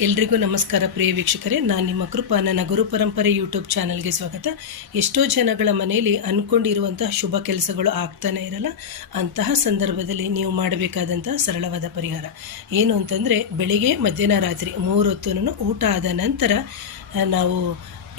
ಎಲ್ರಿಗೂ ನಮಸ್ಕಾರ ಪ್ರಿಯ ವೀಕ್ಷಕರೇ, ನಾನು ನಿಮ್ಮ ಕೃಪಾ. ನನ್ನ ಗುರು ಪರಂಪರೆ ಯೂಟ್ಯೂಬ್ ಚಾನಲ್ಗೆ ಸ್ವಾಗತ. ಎಷ್ಟೋ ಜನಗಳ ಮನೆಯಲ್ಲಿ ಅಂದ್ಕೊಂಡಿರುವಂತಹ ಶುಭ ಕೆಲಸಗಳು ಆಗ್ತಾನೆ ಇರಲ್ಲ. ಅಂತಹ ಸಂದರ್ಭದಲ್ಲಿ ನೀವು ಮಾಡಬೇಕಾದಂತಹ ಸರಳವಾದ ಪರಿಹಾರ ಏನು ಅಂತಂದರೆ, ಬೆಳಿಗ್ಗೆ ಮಧ್ಯಾಹ್ನ ರಾತ್ರಿ 3 ಹೊತ್ತೂ ಊಟ ಆದ ನಂತರ ನಾವು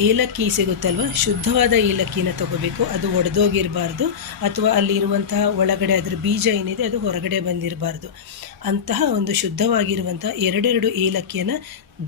ಏಲಕ್ಕಿ ಸಿಗುತ್ತಲ್ವ, ಶುದ್ಧವಾದ ಏಲಕ್ಕಿನ ತಗೋಬೇಕು. ಅದು ಒಡೆದೋಗಿರಬಾರ್ದು, ಅಥವಾ ಅಲ್ಲಿರುವಂತಹ ಒಳಗಡೆ ಅದರ ಬೀಜ ಏನಿದೆ ಅದು ಹೊರಗಡೆ ಬಂದಿರಬಾರ್ದು. ಅಂತಹ ಒಂದು ಶುದ್ಧವಾಗಿರುವಂಥ 2 ಏಲಕ್ಕಿಯನ್ನು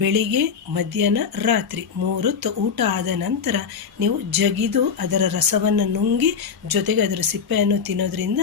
ಬೆಳಿಗ್ಗೆ ಮಧ್ಯಾಹ್ನ ರಾತ್ರಿ 3 ಹೊತ್ತು ಊಟ ಆದ ನಂತರ ನೀವು ಜಗಿದು ಅದರ ರಸವನ್ನು ನುಂಗಿ ಜೊತೆಗೆ ಅದರ ಸಿಪ್ಪೆಯನ್ನು ತಿನ್ನೋದ್ರಿಂದ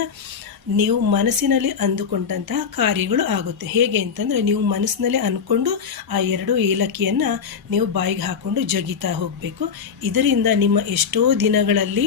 ನೀವು ಮನಸ್ಸಿನಲ್ಲಿ ಅಂದುಕೊಂಡಂತಹ ಕಾರ್ಯಗಳು ಆಗುತ್ತೆ. ಹೇಗೆ ಅಂತಂದರೆ, ನೀವು ಮನಸ್ಸಿನಲ್ಲಿ ಅಂದ್ಕೊಂಡು ಆ 2 ಏಲಕ್ಕಿಯನ್ನು ನೀವು ಬಾಯಿಗೆ ಹಾಕ್ಕೊಂಡು ಜಗಿತಾ ಹೋಗಬೇಕು. ಇದರಿಂದ ನಿಮ್ಮ ಎಷ್ಟೋ ದಿನಗಳಲ್ಲಿ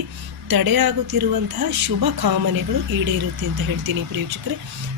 ತಡೆಯಾಗುತ್ತಿರುವಂತಹ ಶುಭ ಕಾಮನೆಗಳು ಈಡೇರುತ್ತೆ ಅಂತ ಹೇಳ್ತೀನಿ ಪ್ರೇಕ್ಷಕರೇ.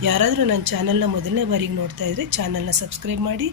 ಯಾರಾದರೂ ನನ್ನ ಚಾನಲ್ನ ಮೊದಲನೇ ಬಾರಿಗೆ ನೋಡ್ತಾ ಇದ್ದರೆ ಚಾನಲ್ನ ಸಬ್ಸ್ಕ್ರೈಬ್ ಮಾಡಿ,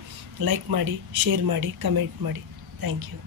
ಲೈಕ್ ಮಾಡಿ, ಶೇರ್ ಮಾಡಿ, ಕಮೆಂಟ್ ಮಾಡಿ. Thank you.